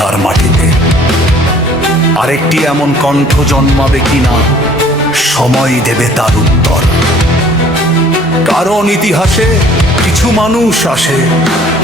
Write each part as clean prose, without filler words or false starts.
বাংলার মাটিতে আরেকটি এমন কণ্ঠ জন্মাবে কিনা সময় দেবে তার উত্তর। কারণ ইতিহাসে কিছু মানুষ আসে,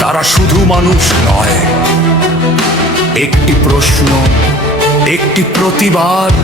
তারা শুধু মানুষ নয়, একটি প্রশ্ন, একটি প্রতিবাদ,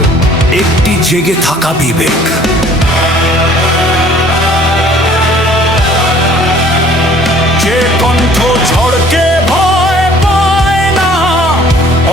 একটি জেগে থাকা বিবেক। যে কণ্ঠ ঝড়কে ভয় পায় না,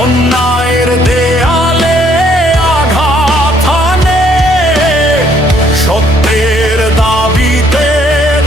অন্যায়ের দেয়ালে আঘাত হানে, সত্যের দাবিতে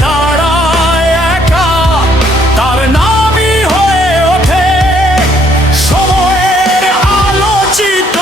দাঁড়ায় একা, তার নামই হয়ে ওঠে সময়ের আলোচিত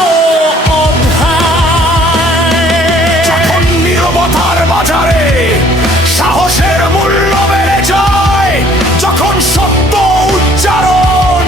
অধ্যায়। যখন নীরবতার বাজারে সাহসের মূল্য বেড়ে যায়, যখন সত্য উচ্চারণ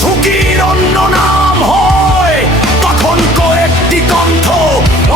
ঝুঁকির অন্য নাম হয়, তখন কয়েকটি কণ্ঠ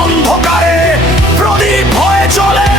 অন্ধকারে প্রদীপ হয়ে চলে।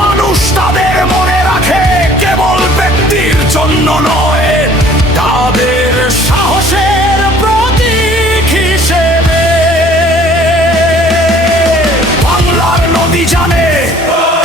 মানুষ তাদের মনে রাখে কেবল ব্যক্তির জন্য নয়, তাদের সাহসের প্রতীক হিসেবে। বাংলার নদী জানে,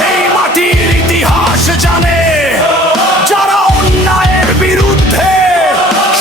এই মাটির ইতিহাস জানে, যারা অন্যায়ের বিরুদ্ধে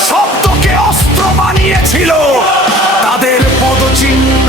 শব্দকে অস্ত্র বানিয়েছিল, তাদের পদচিহ্ন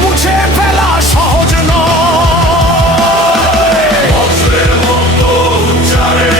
মুছে ফেলা সহজ নয়। বজ্রের মতো উচ্চারে,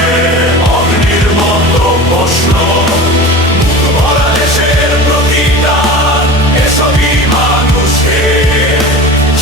অগ্নির মতো প্রশ্ন, ভরা দেশের প্রতিদান, এসবই মানুষকে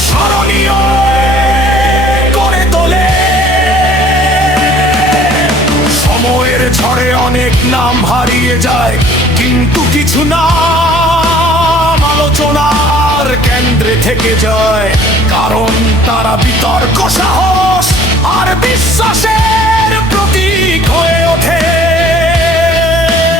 স্মরণীয় করে তোলে। সময়ের ঝড়ে অনেক নাম হারিয়ে যায়, কিন্তু কিছু নাম আলোচনার কেন্দ্রে থেকে যায়, কারণ তারা বিতর্ক, সাহস আর বিশ্বাসের প্রতীক হয়ে ওঠে।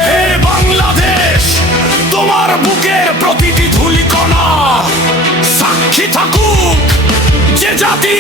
হে বাংলাদেশ, তোমার বুকের প্রতিটি ধূলিকণা সাক্ষী থাকুক, যে জাতি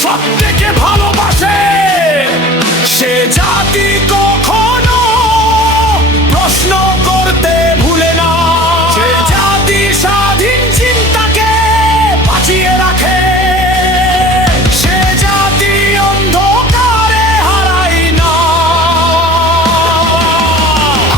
সত্যকে ভালোবাসে, সে জাতি কখনো প্রশ্ন করতে ভুলে না, সে জাতি স্বাধীন চিন্তাকে বাঁচিয়ে রাখে, সে জাতি অন্ধকারে হারায় না।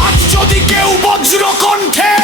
আজ যদি কেউ বজ্র কণ্ঠে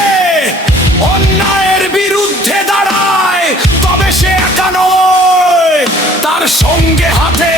অন্যায়ের বিরুদ্ধে দাঁড়ায়, তবে সে একা নয়, তার সঙ্গে হাতে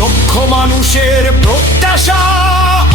লক্ষ মানুষের প্রত্যাশা,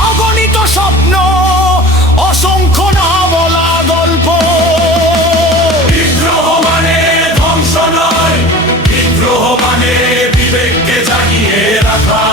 অগণিত স্বপ্ন, অসংখ্য না বলা গল্প। বিদ্রোহ মানে ধ্বংস নয়, বিদ্রোহ মানে বিবেককে জাগিয়ে রাখা।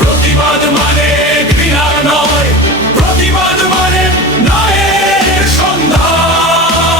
প্রতিবাদ মানে ঘৃণা নয়, প্রতিবাদ মানে ন্যায়ের সন্ধান।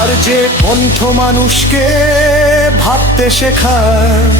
আর যে কণ্ঠ মানুষকে ভাবতে শেখায়,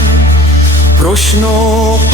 প্রশ্ন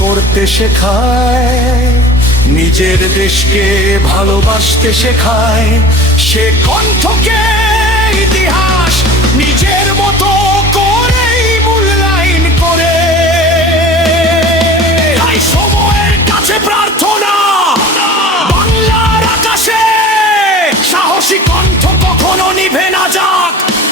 করতে শেখায়, নিজের দেশকে ভালোবাসতে শেখায়, সে কণ্ঠকে